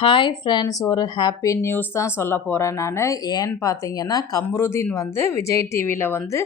Hi friends, ஒரு happy news தான் சொல்ல போகிறேன் நான். ஏன்னு பார்த்தீங்கன்னா, கம்ருதீன் வந்து விஜய் டிவியில் வந்து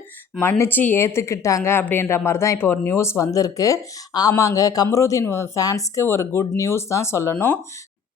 மன்னிச்சு ஏற்றுக்கிட்டாங்க அப்படின்ற மாதிரி தான் இப்போ ஒரு நியூஸ் வந்திருக்கு. ஆமாங்க, கம்ருதீன் ஃபேன்ஸ்க்கு ஒரு குட் நியூஸ் தான் சொல்லணும்.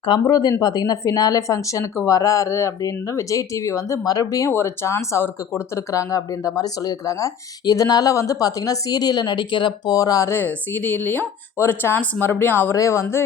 கம்ருதீன் பார்த்தீங்கன்னா ஃபினாலே ஃபங்க்ஷனுக்கு வராரு அப்படின்னு விஜய் டிவி வந்து மறுபடியும் ஒரு சான்ஸ் அவருக்கு கொடுத்துருக்குறாங்க அப்படின்ற மாதிரி சொல்லியிருக்கிறாங்க. இதனால் வந்து பார்த்திங்கன்னா சீரியலில் நடிக்கிற போகிறாரு, சீரியல்லையும் ஒரு சான்ஸ் மறுபடியும் அவரே வந்து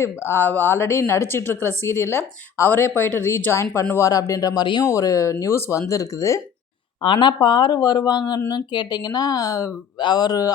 ஆல்ரெடி நடிச்சிட்ருக்கிற சீரியலை அவரே போயிட்டு ரீஜாயின் பண்ணுவார் அப்படின்ற மாதிரியும் ஒரு நியூஸ் வந்திருக்குது. ஆனால் பாரு வருவாங்கன்னு கேட்டிங்கன்னா,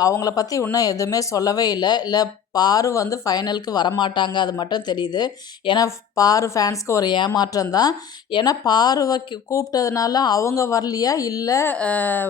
அவங்கள பற்றி இன்னும் எதுவுமே சொல்லவே இல்லை பாரு வந்து ஃபைனலுக்கு வரமாட்டாங்க, அது மட்டும் தெரியுது. ஏன்னா பாரு ஃபேன்ஸ்க்கு ஒரு ஏமாற்றம் தான். ஏன்னா பாருவை கூப்பிட்டதுனால அவங்க வரலையா, இல்லை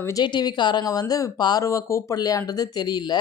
விஜய் டிவிக்காரங்க வந்து பாருவை கூப்பிடலையான்றது தெரியல.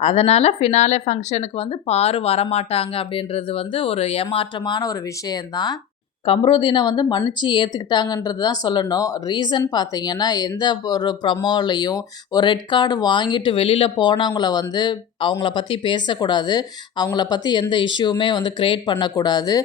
அதனால் ஃபினாலே ஃபங்க்ஷனுக்கு வந்து பாரு வரமாட்டாங்க அப்படின்றது வந்து ஒரு ஏமாற்றமான ஒரு விஷயந்தான். கம்ருதீனை வந்து மன்னிச்சு ஏற்றுக்கிட்டாங்கன்றது தான் சொல்லணும். ரீசன் பார்த்தீங்கன்னா, எந்த ஒரு ப்ரமோலையும் ஒரு ரெட் கார்டு வாங்கிட்டு வெளியில் போனவங்கள வந்து அவங்கள பற்றி பேசக்கூடாது. அவங்கள பற்றி எந்த இஷ்யூவுமே வந்து க்ரியேட் பண்ணக்கூடாது.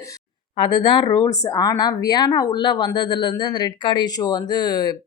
அதுதான் ரூல்ஸ். ஆனால் வியானா உள்ளே வந்ததுலேருந்து அந்த ரெட் கார்டு இஷ்யூ வந்து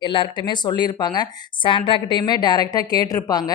எல்லாருக்கிட்டையுமே சொல்லியிருப்பாங்க. சாண்ட்ராக்கிட்டையுமே டைரெக்டாக கேட்டிருப்பாங்க.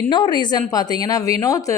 இன்னொரு ரீசன் பார்த்தீங்கன்னா, வினோத்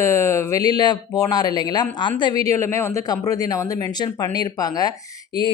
வெளியில் போனார் இல்லைங்களா, அந்த வீடியோலுமே வந்து கம்ருதீனை வந்து மென்ஷன் பண்ணியிருப்பாங்க.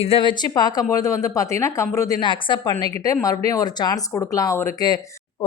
இதை வச்சு பார்க்கும்பொழுது வந்து பார்த்திங்கன்னா, கம்ருதீனை அக்செப்ட் பண்ணிக்கிட்டு மறுபடியும் ஒரு சான்ஸ் கொடுக்கலாம் அவருக்கு,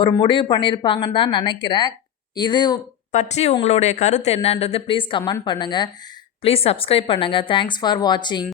ஒரு முடிவு பண்ணியிருப்பாங்கன்னு தான் நினைக்கிறேன். இது பற்றி உங்களுடைய கருத்து என்னன்றது ப்ளீஸ் கமெண்ட் பண்ணுங்கள். ப்ளீஸ் சப்ஸ்கிரைப் பண்ணுங்கள். தேங்க்ஸ் ஃபார் வாட்சிங்.